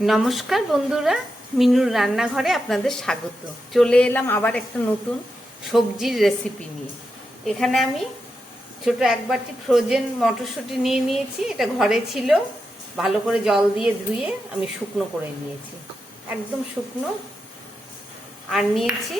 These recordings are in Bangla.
নমস্কার বন্ধুরা, মিনুর রান্নাঘরে আপনাদের স্বাগত। চলে এলাম আবার একটা নতুন সবজির রেসিপি নিয়ে। এখানে আমি ছোট এক বাটি ফ্রোজেন মটরশুঁটি নিয়ে নিয়েছি। এটা ঘরে ছিল, ভালো করে জল দিয়ে ধুয়ে আমি শুকনো করে নিয়েছি, একদম শুকনো। আর নিয়েছি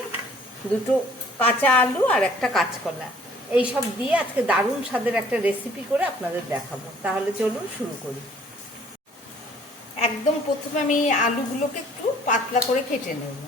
দুটো কাঁচা আলু আর একটা কাঁচকলা। এই সব দিয়ে আজকে দারুণ স্বাদের একটা রেসিপি করে আপনাদের দেখাবো। তাহলে চলুন শুরু করি। একদম প্রথমে আমি আলুগুলোকে একটু পাতলা করে কেটে নেব।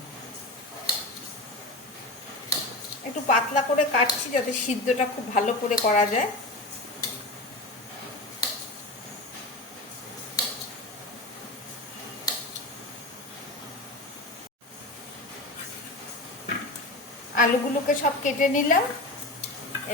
একটু পাতলা করে কাটছি যাতে সিদ্ধটা খুব ভালো করে করা যায়। আলুগুলোকে সব কেটে নিলাম।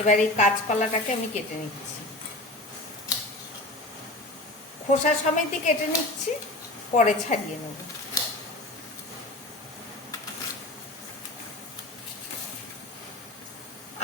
এবার এই কাঁচকলাটাকে আমি কেটে নিচ্ছি, খোসা সমেতই কেটে নিচ্ছি, পরে ছাড়িয়ে নেব।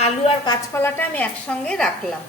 আলু আর কাঁচকলাটা আমি একসঙ্গে রাখলাম।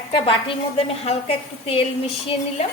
একটা বাটির মধ্যে আমি হালকা একটু তেল মিশিয়ে নিলাম,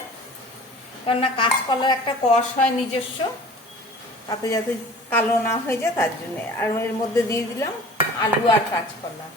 কেননা কাঁচকলার একটা কষ হয় নিজস্ব, তাতে যাতে কালো না হয়ে যায় তার জন্যে। আর এর মধ্যে দিয়ে দিলাম আলু আর কাঁচকলা,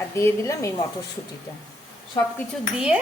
আর দিয়ে দিলাম এই মটরশুঁটিটা। সব কিছু দিয়ে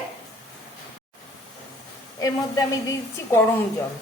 এর মধ্যে আমি দিয়ে দিচ্ছি গরম জল,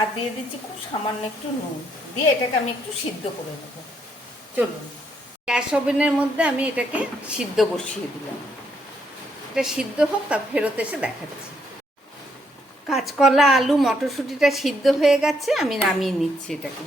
আর দিয়ে দিচ্ছি খুব সামান্য একটু নুন। দিয়ে এটাকে আমি একটু সিদ্ধ করে নেব। চলুন, গ্যাস ওভেনের মধ্যে আমি এটাকে সিদ্ধ বসিয়ে দিলাম। এটা সিদ্ধ হোক, তা ফেরত এসে দেখাচ্ছি। কাঁচকলা আলু মটরশুঁটিটা সিদ্ধ হয়ে গেছে, আমি নামিয়ে নিচ্ছি এটাকে।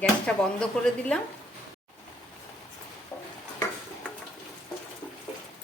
গ্যাসটা বন্ধ করে দিলাম।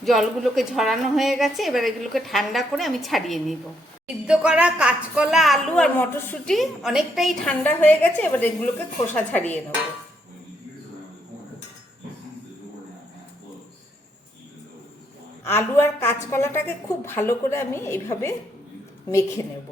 জলগুলোকে ঝরানো হয়ে গেছে, এবার এগুলোকে ঠান্ডা করে আমি ছাড়িয়ে নিব। সিদ্ধ করা কাঁচকলা আলু আর মটরশুঁটি অনেকটাই ঠান্ডা হয়ে গেছে। এবার এগুলোকে খোসা ছাড়িয়ে নেব। আলু আর কাঁচকলাটাকে খুব ভালো করে আমি এইভাবে মেখে নেব।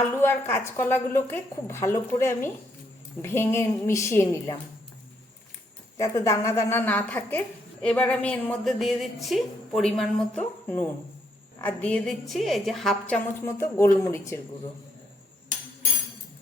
আলু আর কাঁচকলাগুলোকে খুব ভালো করে আমি ভেঙে মিশিয়ে নিলাম, যাতে দানা দানা না থাকে। এবার আমি এর মধ্যে দিয়ে দিচ্ছি পরিমাণ মতো নুন, আর দিয়ে দিচ্ছি এই যে 1/2 চামচ মতো গোলমরিচের গুঁড়ো,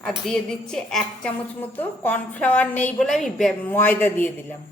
আর দিয়ে দিচ্ছি 1 চামচ মতো কর্নফ্লাওয়ার, নেই বলে আমি ময়দা দিয়ে দিলাম।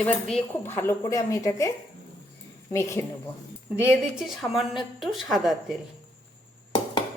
এবার দিয়ে খুব ভালো করে আমি এটাকে মেখে নেব। দিয়ে দিচ্ছি সামান্য একটু সাদা তেল,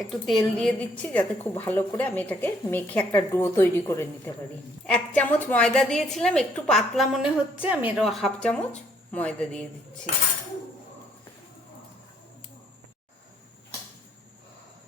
একটু তেল দিয়ে দিচ্ছি যাতে খুব ভালো করে আমি এটাকে মেখে একটা ডো তৈরি করে নিতে পারি। 1 চামচ ময়দা দিয়েছিলাম, একটু পাতলা মনে হচ্ছে, আমি এরও 1/2 চামচ ময়দা দিয়ে দিচ্ছি।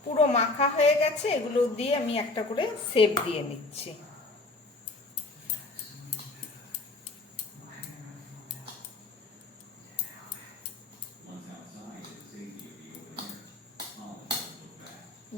পুরো মাখা হয়ে গেছে। এগুলো দিয়ে আমি একটা করে শেপ দিয়ে নিচ্ছি।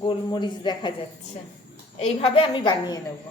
গোলমরিচ দেখা যাচ্ছে। এইভাবে আমি বানিয়ে নেব।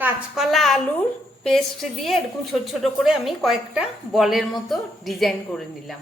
কাঁচকলা আলুর পেস্ট দিয়ে এরকম ছোট ছোট করে আমি কয়েকটা বলের মতো ডিজাইন করে নিলাম।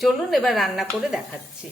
চলুন এবার রান্না করে দেখাচ্ছি।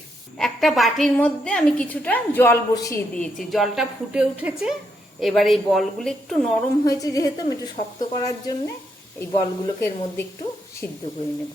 একটা বাটির মধ্যে আমি কিছুটা জল বসিয়ে দিয়েছি, জলটা ফুটে উঠেছে। এবার এই বলগুলো একটু নরম হয়েছে যেহেতু, আমি একটু শক্ত করার জন্যে এই বলগুলোকে এর মধ্যে একটু সিদ্ধ করে নেব।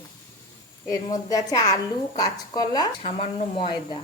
এর মধ্যে আছে আলু, কাঁচকলা, সামান্য ময়দা,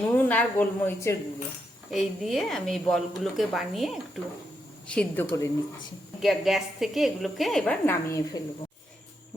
নুন আর গোলমরিচের গুঁড়ো। এই দিয়ে আমি এই বলগুলোকে বানিয়ে একটু সিদ্ধ করে নিচ্ছি। গ্যাস থেকে এগুলোকে এবার নামিয়ে ফেলবো।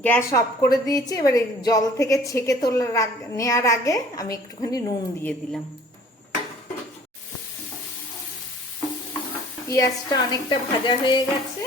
গ্যাস অফ করে দিয়েছি। এবার জল থেকে ছেঁকে নেওয়ার আগে আমি একটুখানি নুন দিয়ে দিলাম। পেঁয়াজটা অনেকটা ভাজা হয়ে গেছে।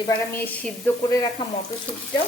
এবার আমি এই সিদ্ধ করে রাখা মটরশুঁটিটাও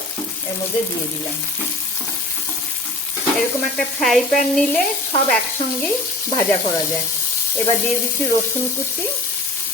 এর মধ্যে দিয়ে দিলাম। এরকম একটা ফ্রাই প্যান নিলে সব একসঙ্গেই ভাজা করা যায়। এবার দিয়ে দিচ্ছি রসুন কুচি,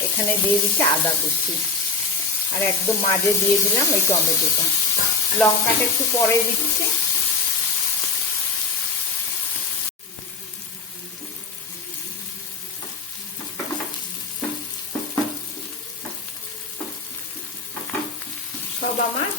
এখানে দিয়ে দিচ্ছি আদা কুচি, আর একদম মাঝে দিয়ে দিলাম এই টমেটোটা। লঙ্কাটা একটু পরে দিচ্ছি। সব আমার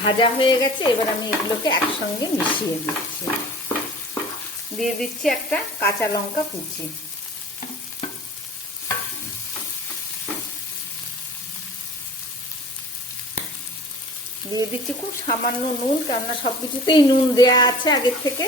ভাজা হয়ে গেছে। এবার আমি এগুলোকে একসঙ্গে মিশিয়ে দিচ্ছি। দিয়ে দিচ্ছি একটা কাঁচা লঙ্কা কুচি, দিয়ে দিচ্ছি খুব সামান্য নুন, কেননা সব কিছুতেই নুন দেওয়া আছে আগের থেকে।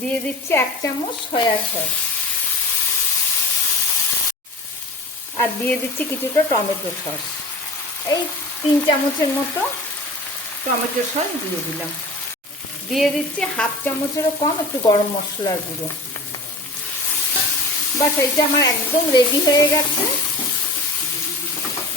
দিয়ে দিচ্ছি 1 চামচ সয়া সস, আর দিয়ে দিচ্ছি কিছুটা টমেটো সস। এই 3 চামচের মতো টমেটো সস দিয়ে দিলাম। দিয়ে দিচ্ছি 1/2 চামচেরও কম একটু গরম মশলার গুঁড়ো। বাস, এইটা আমার একদম রেডি হয়ে গেছে।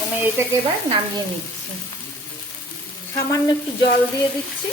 আমি এটাকে এবার নামিয়ে নিচ্ছি। সামান্য একটু জল দিয়ে দিচ্ছি।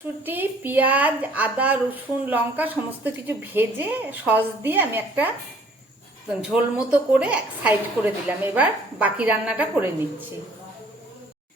মটরশুঁটি, পেঁয়াজ, আদা, রসুন, লঙ্কা সমস্ত কিছু ভেজে সস দিয়ে আমি একটা ঝোল মতো করে এক সাইড করে দিলাম। এবার বাকি রান্নাটা করে নিচ্ছি।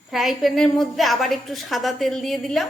ফ্রাই প্যানের মধ্যে আবার একটু সাদা তেল দিয়ে দিলাম।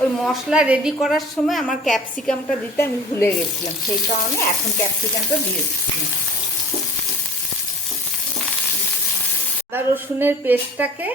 ওই মশলা রেডি করার সময় আমার ক্যাপসিকামটা দিতে আমি ভুলে গেছিলাম, সেই কারণে এখন ক্যাপসিকামটা দিয়ে দিচ্ছি। আদা রসুনের পেস্টটাকে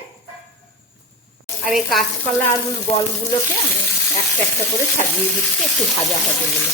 আর এই কাঁচকলা আলুর বলগুলোকে আমি একটা একটা করে সাজিয়ে দিচ্ছি, একটু ভাজা হবে বলে।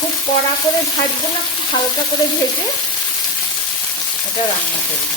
খুব কড়া করে ভাজবো না, খুব হালকা করে ভেজে এটা রান্না করব।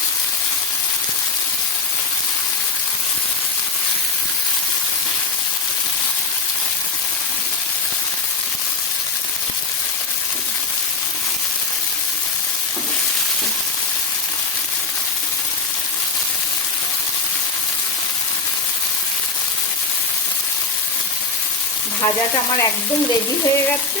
ভাজাটা আমার একদম রেডি হয়ে গেছে।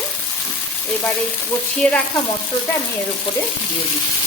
এবার এই কষিয়ে রাখা মটরটা আমি এর উপরে দিয়ে দিচ্ছি।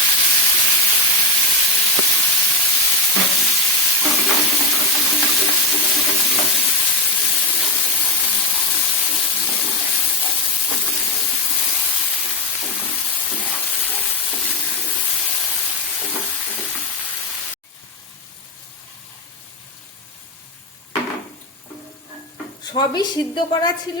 সবই সিদ্ধ করা ছিল,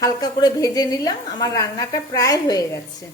হালকা করে ভেজে নিলাম। আমার রান্নাটা প্রায় হয়ে গেছে।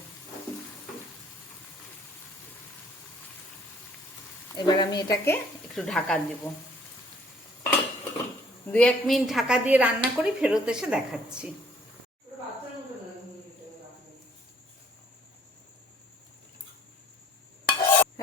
এবার আমি এটাকে একটু ঢাকা দেব। 2-1 মিনিট ঢাকা দিয়ে রান্না করি, ফেরত এসে দেখাচ্ছি।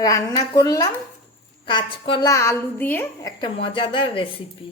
রান্না করলাম কাঁচকলা আলু দিয়ে একটা মজাদার রেসিপি।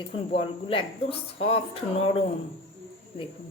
দেখুন বলগুলো একদম সফট নরম, দেখুন।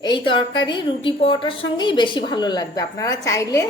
এই তরকারি রুটি পরোটার সঙ্গেই বেশি ভালো লাগবে। আপনারা চাইলে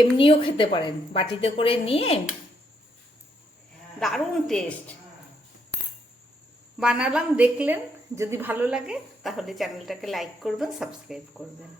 এমনিও খেতে পারেন, বাটিতে করে নিয়ে। দারুণ টেস্ট। বানালাম, দেখলেন। যদি ভালো লাগে তাহলে চ্যানেলটাকে লাইক করবেন, সাবস্ক্রাইব করবেন।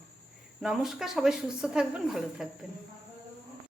নমস্কার, সবাই সুস্থ থাকবেন, ভালো থাকবেন।